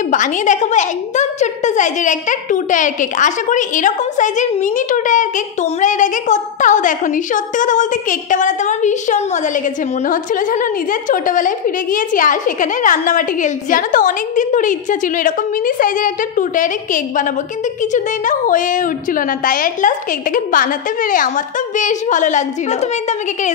তোমাদেরকে বানিয়ে দেখাবো একদম ছোট্ট সাইজের একটা 2 টায়ার কেক। আশা করি এরকম সাইজের মিনি 2 টায়ার কেক তোমরা এর আগে কোথাও দেখোনি। সত্যি কথা বলতে কেকটা বানাতে আমার ভীষণ মজা লেগেছে, মনে হচ্ছিল যেন নিজের ছোটবেলায় ফিরে গিয়েছি আর সেখানে রান্নাবাটি খেলছি। জানো তো অনেক দিন ধরে ইচ্ছা ছিল এরকম মিনি সাইজের একটা 2 টায়ারের কেক বানাবো, কিন্তু কিছুতেই না হয়ে উঠছিল না। তাই অ্যাট লাস্ট কেকটাকে বানাতে পেরে আমার তো বেশ ভালো লাগছিল। প্রথমেই তো আমি কেকের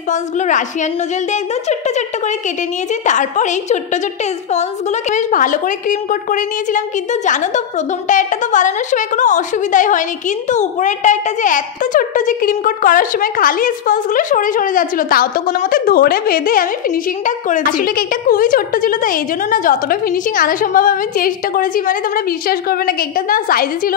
স্পঞ্জগুলো রাশিয়ান নোজেল দিয়ে একদম ছোট্ট ছোট্ট করে কেটে নিয়েছি। তারপর এই ছোট্ট ছোট্ট স্পঞ্জগুলোকে বেশ ভালো করে ক্রিম কোট করে নিয়েছিলাম। কিন্তু জানো তো প্রথম টায়ারটা তো বানানোর সময় কোনো অসুবিধাই হয়নি, কিন্তু উপরের টায়ারটা যে এত ছোট্ট যে ক্রিম কোট করার সময় খালি স্পঞ্জগুলো সরে সরে যাচ্ছিল, তাও তো কোনো মতে ধরে বেঁধে আমি ফিনিশিংটা করেছি। আসলে কেকটা খুবই ছোট্ট ছিল, তো এই জন্য না যতটা ফিনিশিং আনা সম্ভব আমি চেষ্টা করেছি। মানে তোমরা বিশ্বাস করবে না, কেকটা না সাইজে ছিল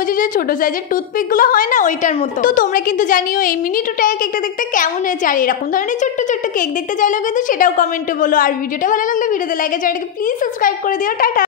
ওই যে ছোট সাইজের টুথপিকগুলো হয় না ওইটার মতো। তো তোমরা কিন্তু জানিও এই মিনি 2 টায়ার কেকটা দেখতে কেমন হয়েছে, আর এরকম ধরনের ছোট্ট ছোট্ট কেক দেখতে চাইলেও কিন্তু সেটাও কমেন্টে বলো। আর ভিডিওটা ভালো লাগলে ভিডিওতে লাইক আর চ্যানেলকে প্লিজ সাবস্ক্রাইব করে দিও। টাটা।